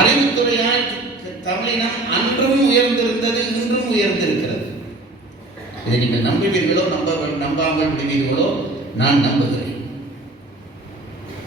அறிவுத்துறையால் தமிழினம் அன்றும் உயர்ந்திருந்தது, இன்றும் உயர்ந்திருக்கிறது. இதை நீங்கள் நம்புவீர்களோ நம்பாமல் விடுவீர்களோ நான் நம்புகிறேன்.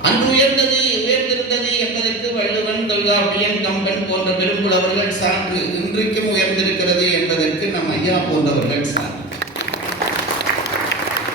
அன்று உயர்ந்திருந்தது என்பதற்கு வள்ளுவன், தொல்காப்பியன், கம்பன் போன்ற பெரும்புலவர்கள் சான்று. இன்றைக்கும் உயர்ந்திருக்கிறது என்பதற்கு நம் ஐயா போன்றவர்கள் சான்று.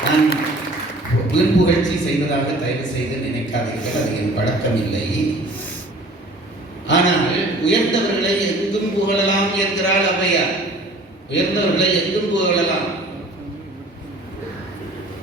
நான் வீண் புகழ்ச்சி செய்வதாக தயவு செய்து நினைக்காதீர்கள், அது என் பழக்கம் இல்லை. ஆனால் உயர்ந்தவர்களை எங்கும் புகழலாம் என்கிறாள் ஔவையார். உயர்ந்தவர்களை எங்கும் புகழலாம்.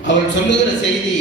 அவள் சொல்லுகிற செய்தி,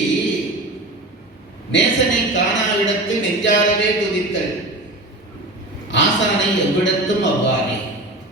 நேசனை காணாவிடத்து நெஞ்சாலவே துதித்தல், ஆசானை எவ்விடத்தும் அவ்வாறே.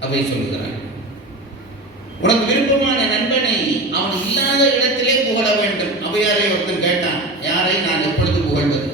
அவை சொல்கிறாள், உனக்கு விருப்பமான நண்பனை அவன் இல்லாத இடத்திலே புகழ வேண்டும். ஔவையாரை ஒருத்தன் கேட்டான், யாரை நான் எப்பொழுது புகழ்வது?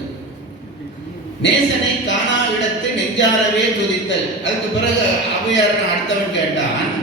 நேசனை காணா இடத்து நெஞ்சாரவே துதித்தல். அதுக்கு பிறகு ஔவையார் அடுத்தவன் கேட்டான்,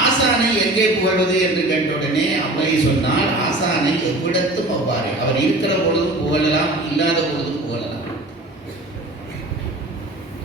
ஆசானை எங்கே புகழ்வது என்று கேட்ட உடனே அவ்வை சொன்னால், ஆசானை எவ்விடத்தும் அவ்வாறே. அவர் இருக்கிற பொழுதும் புகழலாம், இல்லாத பொழுதும் புகழலாம்.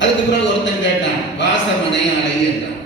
அதுக்கு பிறகு ஒருத்தன் கேட்டான், வாச மனையாளை என்றான்.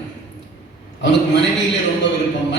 அவனுக்கு மனைவியிலே ரொம்ப விருப்பம்.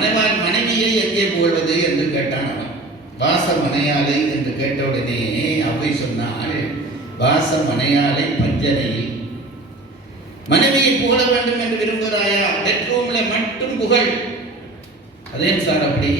மனைவியை எங்கே புகழ்வது என்று கேட்டான் அவன். வாச மனையாளை என்று கேட்டவுடனே அவ்வை சொன்னால், வாச மனையாளை பஞ்சனையில். மனைவியை புகழ வேண்டும் என்று விரும்புகிறாயா? பெட்ரூம்ல மட்டும் புகழ். அதே சார் அப்படி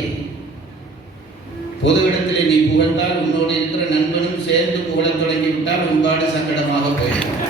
பொது இடத்திலே நீ புகழ்ந்தால் உன்னோடு இருக்கிற நண்பனும் சேர்ந்து புகழத் தொடங்கிவிட்டால் உன்பாடு சங்கடமாக போயிடும்.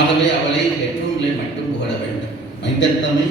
ஆகவே அவளை பெட்ரூம்ல மட்டும் புகழ வேண்டும். மைந்தத்தமை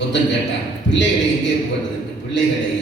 ஒருத்தன் கேட்டான், பிள்ளைகளை எங்கே புகழ்வது என்று. பிள்ளைகளை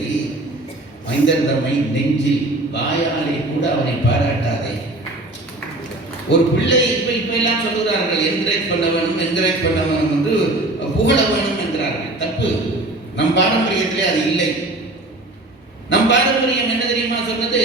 மைந்தத்தமை நெஞ்சில், வாயாலே கூட அவனை பாராட்டாதே. ஒரு பிள்ளை இப்ப எல்லாம் சொல்லுகிறார்கள், என்கரேஜ் பண்ண வேணும் என்று புகழ வேணும் என்கிறார்கள். தப்பு. நம் பாரம்பரியத்திலே அது இல்லை. நம் பாரம்பரியம் என்ன தெரியுமா சொன்னது?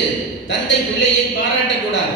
தந்தை பிள்ளையை பாராட்டக்கூடாது.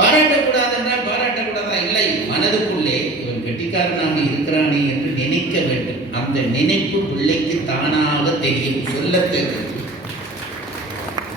பாராட்டக்கூடாது என்றால் பாராட்டக்கூடாதா? இல்லை, மனதுக்குள்ளே இவன் கெட்டிக்காரனாக இருக்கிறானே என்று நினைக்க வேண்டும். அந்த நினைப்பு பிள்ளைக்கு தானாக தெரியும், சொல்ல தெரியும்.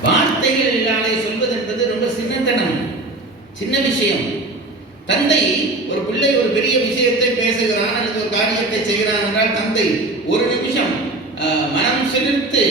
வார்த்தைகளாலே சொல்வது என்பது ரொம்ப சின்னத்தனம், சின்ன விஷயம். தந்தை ஒரு பிள்ளை ஒரு பெரிய விஷயத்தை பேசுகிறான் அல்லது ஒரு காரியத்தை செய்கிறான் என்றால் தந்தை ஒரு நிமிஷம் மனம் செலுத்து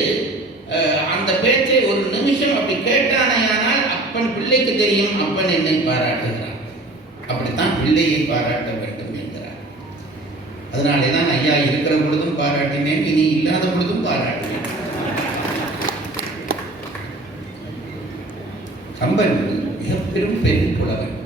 அந்த பேச்சை ஒரு நிமிஷம் அப்படி கேட்டானையானால் அப்பன் பிள்ளைக்கு தெரியும், அப்பன் என்னை பாராட்டுகிறான். அப்படித்தான் பிள்ளையை பாராட்ட வேண்டும் என்கிறார். அதனாலே தான் ஐயா இருக்கிற பொழுதும் பாராட்டினேன், இனி இல்லாத பொழுதும் பாராட்டினேன். கம்பன் மிக பெரும் பெரும் புலவன்.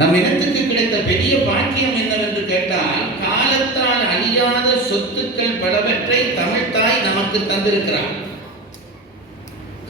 நம் இனத்துக்கு கிடைத்த பெரிய பாக்கியம் என்னவென்று கேட்டால், காலத்தால் அழியாத சொத்துக்கள் பலவற்றை தமிழ்த்தாய் நமக்கு தந்திருக்கிறார்.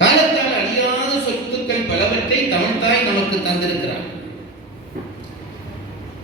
காலத்தால் அழியாத சொத்துக்கள் பலவற்றை தமிழ்த்தாய் நமக்கு தந்திருக்கிறார்.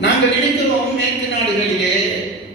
நாங்கள் நினைக்கிறோம் மேற்கு நாடுகளிலே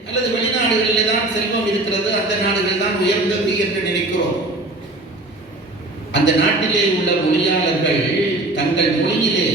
அல்லது வெளிநாடுகளிலே தான் செல்வம் இருக்கிறது, அந்த நாடுகள் தான் உயர்ந்தது என்று நினைக்கிறோம். அந்த நாட்டிலே உள்ள மொழியாளர்கள் தங்கள் மொழியிலே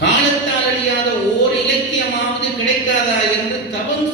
காலத்தால் அழியாத ஓர் இலக்கியமாவது கிடைக்காதா என்று தவம்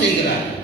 செய்கிறார்கள்.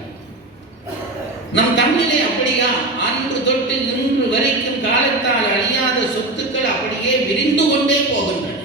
நம் தமிழிலே அப்படியா? அன்று தொட்டு இன்று வரைக்கும் காலத்தால் அழியாத சொத்துக்கள் அப்படியே விரிந்து கொண்டே போகின்றன.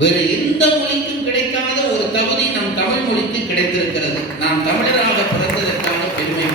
வேறு எந்த மொழிக்கும் கிடைக்காத ஒரு தகுதி நம் தமிழ் மொழிக்கு கிடைத்திருக்கிறது. நாம் தமிழராக பிறந்ததற்கான பெருமை.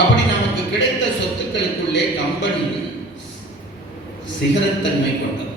அப்படி நமக்கு கிடைத்த சொத்துக்களுக்குள்ளே கம்பன் சிகரத்தன்மை கொண்டது.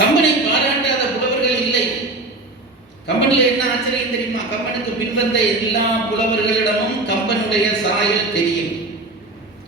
கம்பனை பாராட்டாத புலவர்கள் இல்லை. கம்பனில் என்ன ஆச்சரியம் தெரியுமா? கம்பனுக்கு பின்வந்த எல்லா புலவர்களிடமும் கம்பனுடைய சாயல் தெரியும்,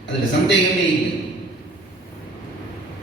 அதுல சந்தேகமே இல்லை.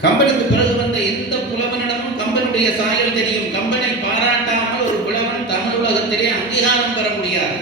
கம்பனுக்கு பிறகு வந்த எந்த புலவனிடமும் கம்பனுடைய சாயல் தெரியும். கம்பனை பாராட்டாமல் ஒரு புலவன் தமிழ் உலகத்திலே அங்கீகாரம் பெற முடியாது.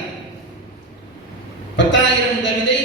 10,000 கவிதை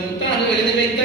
முத்தாக எழுதி வைத்த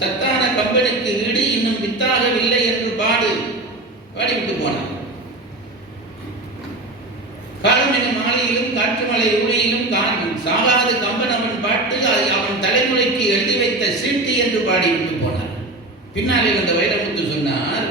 சத்தான கம்பனுக்கு ஈடு இன்னும் வித்தாகவில்லை என்று பாடிவிட்டு போனான். காலம் என்னும் மாலையிலும் காற்று மலை ஊழியிலும் சாகாது கம்பன் அவன் பாட்டு அவன் தலைமுறைக்கு எழுதி வைத்த சீட்டி என்று பாடிவிட்டு போனார். பின்னாலே வந்த வைரமுத்து சொன்னார்,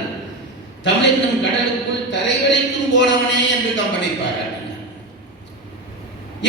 தமிழென்னும் கடலுக்குள் தரைவளைக்கும் போனவனே என்று கம்பனை பாராட்டினார்.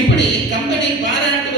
இப்படி கம்பனை பாராட்டு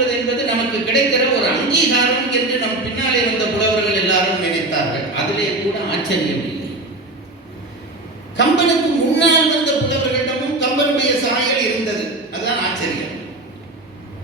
அங்கீகாரம் என்று நம் பின்னாலே வந்த புலவர்கள் எல்லாரும் நினைத்தார்கள். அதிலே கூட ஆச்சரியம் இல்லை. கம்பனுக்கு முன்னால் வந்த புலவர்களிடமும் கம்பனுடைய சாயல் இருந்தது. அதுதான் ஆச்சரியம்.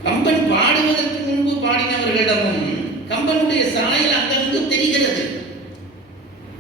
கம்பன் பாடுவதற்கு முன்பு பாடினவர்களிடமும் கம்பனுடைய சாயல் அங்கங்கு தெரிகிறது.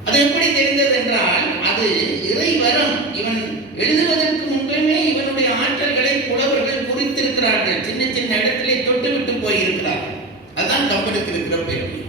அது எப்படி தெரிந்தது என்றால், அது இறைவரம். இவன் எழுதுவதற்கு முன்பே இவனுடைய ஆற்றல்களை புலவர்கள் குறித்திருக்கிறார்கள். சின்ன சின்ன இடத்திலே தொட்டுவிட்டு போயிருக்கிறார்கள். அதுதான் கம்பனுக்கு இருக்கிற பெருமை.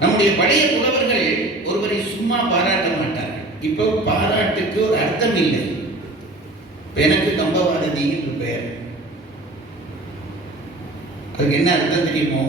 நம்முடைய பழைய புலவர்கள் ஒருவரை சும்மா பாராட்ட மாட்டார்கள். இப்போ பாராட்டுக்கு ஒரு அர்த்தம் இல்லை. எனக்கு கம்பபாரதி என்று பெயர். அதுக்கு என்ன அர்த்தம் தெரியுமோ?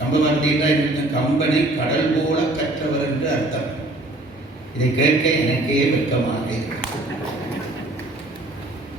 கம்பபாரதி என்றால் கம்பனை கடல் போல கற்றவர் என்று அர்த்தம். இதை கேட்க எனக்கே வெட்கமாக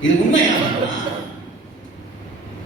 இது உண்மையானதா?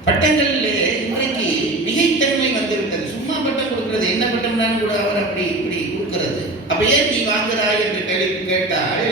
பட்டங்களிலே இன்றைக்கு மிகைத்தன்மை வந்துவிட்டது. சும்மா பட்டம் கொடுக்கிறது, என்ன பட்டம் தான் கூட அவர் அப்படி இப்படி கொடுக்கிறது. அப்ப ஏன் நீ வாங்குறாய் என்று கேள்வி கேட்டால்,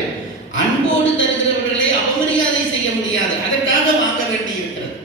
அன்போடு தருகிறவர்களை அவமரியாதை செய்ய முடியாது. அதற்காக வாங்க வேண்டி இருக்கிறது.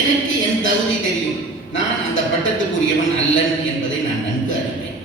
எனக்கு என் தகுதி தெரியும். நான் அந்த பட்டத்துக்குரியவன் அல்லன் என்பதை நான் நன்கு அறிவேன்.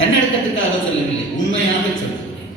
தன்னடக்கத்துக்காக சொல்லவில்லை, உண்மையாக சொல்லுகிறேன்.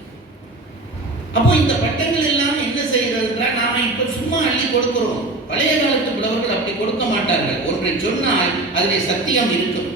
அப்போ இந்த பட்டங்கள் எல்லாம் என்ன செய்கிறது என்றால், நாம இப்ப சும்மா அள்ளி கொடுக்கிறோம். பழைய காலத்து புலவர்கள் அப்படி கொடுக்க மாட்டார்கள். ஒன்றை சொன்னால் அதிலே சத்தியம் இருக்கும்.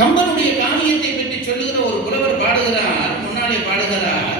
கம்பனுடைய காவியத்தை பற்றி சொல்லுகிற ஒரு புலவர் பாடுகிறார், முன்னாலே பாடுகிறார்.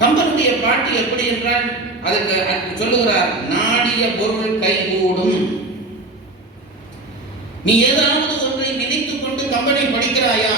கம்பனுடைய பாட்டு எப்படி என்றால், அதற்கு சொல்லுகிறார், நாடிய பொருள் கைகூடும். நீ ஏதாவது ஒன்றை நினைத்துக் கொண்டு கம்பனை படிக்கிறாயா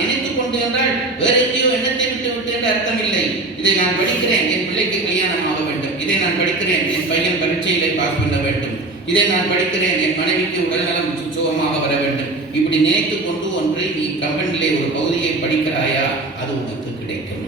நினைத்துக் கொண்டு என்றால் வேற எங்கேயோ எண்ணத்தை விட்டு விட்டு என்று அர்த்தம் இல்லை. இதை நான் படிக்கிறேன், என் பிள்ளைக்கு கல்யாணம் ஆக வேண்டும். இதை நான் படிக்கிறேன், என் பையன் பரீட்சையிலே பாஸ் பண்ண வேண்டும். இதை நான் படிக்கிறேன், என் மனைவிக்கு உடல்நலம் சுகமாக வர வேண்டும். இப்படி நினைத்துக் கொண்டு ஒன்றை நீ கம்பனிலே ஒரு பகுதியை படிக்கிறாயா, அது உனக்கு கிடைக்கும்.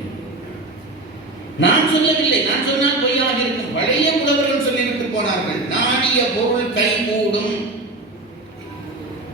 நான் சொல்லவில்லை, நான் சொன்னால் பொய்யாக இருக்கும். பழைய புலவர்கள் சொல்லிவிட்டு போனார்கள், நாடிய பொருள் கைகூடும்.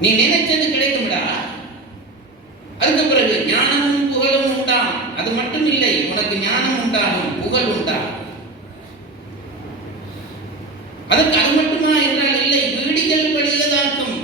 நீ நினைச்சது கிடைக்கும்டா. அதுக்கு பிறகு ஞானமும் புகழும் உண்டாம். அது மட்டும் இல்லை, உனக்கு ஞானம் உண்டாகும், புகழ் உண்டாகும். அதற்கு அது மட்டுமா என்றால் இல்லை, வீடிகள் வழியதாக்கும்.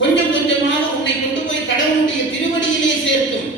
கொஞ்சம் கொஞ்சமாக உன்னை கொண்டு போய் கடவுளுடைய திருவடியிலே சேர்க்கும்.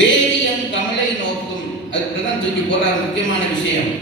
வேரியன் கமலை நோக்கும். அதுக்குதான் தூக்கி போறார். முக்கியமான விஷயம்,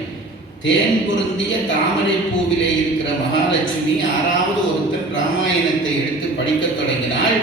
தேன் பொருந்திய தாமரை பூவிலே இருக்கிற மகாலட்சுமி 6வது ஒருத்தர் ராமாயணத்தை எடுத்து படிக்க தொடங்கினால்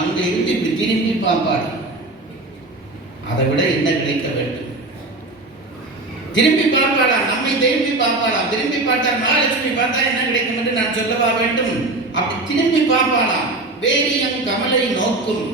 அங்க இருந்து இப்படி திரும்பி பார்ப்பார். அதை விட என்ன கிடைக்க வேண்டும்? திரும்பி பார்ப்பாளாம், நம்மை திரும்பி பார்ப்பாளாம். திரும்பி பார்த்தால் மகாலட்சுமி பார்த்தா என்ன கிடைக்கும் என்று நான் சொல்லவா வேண்டும்? அப்படி திரும்பி பார்ப்பாளாம். வேரியன் கமலை நோக்கும்.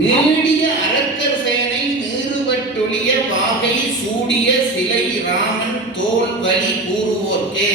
நீடிய அரக்கர் சேனை நீருவட்டொழிய வாகை சூடிய சிலை ராமன் தோல் வலி கூறுவோர்க்கே.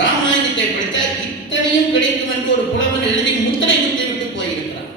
ராமாயணத்தை படித்தால் இத்தனையும் கிடைக்கும் என்று ஒரு புலவன் எழுதி முத்திரை குத்தி விட்டு போயிருக்கிறார்.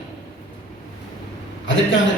அதற்காக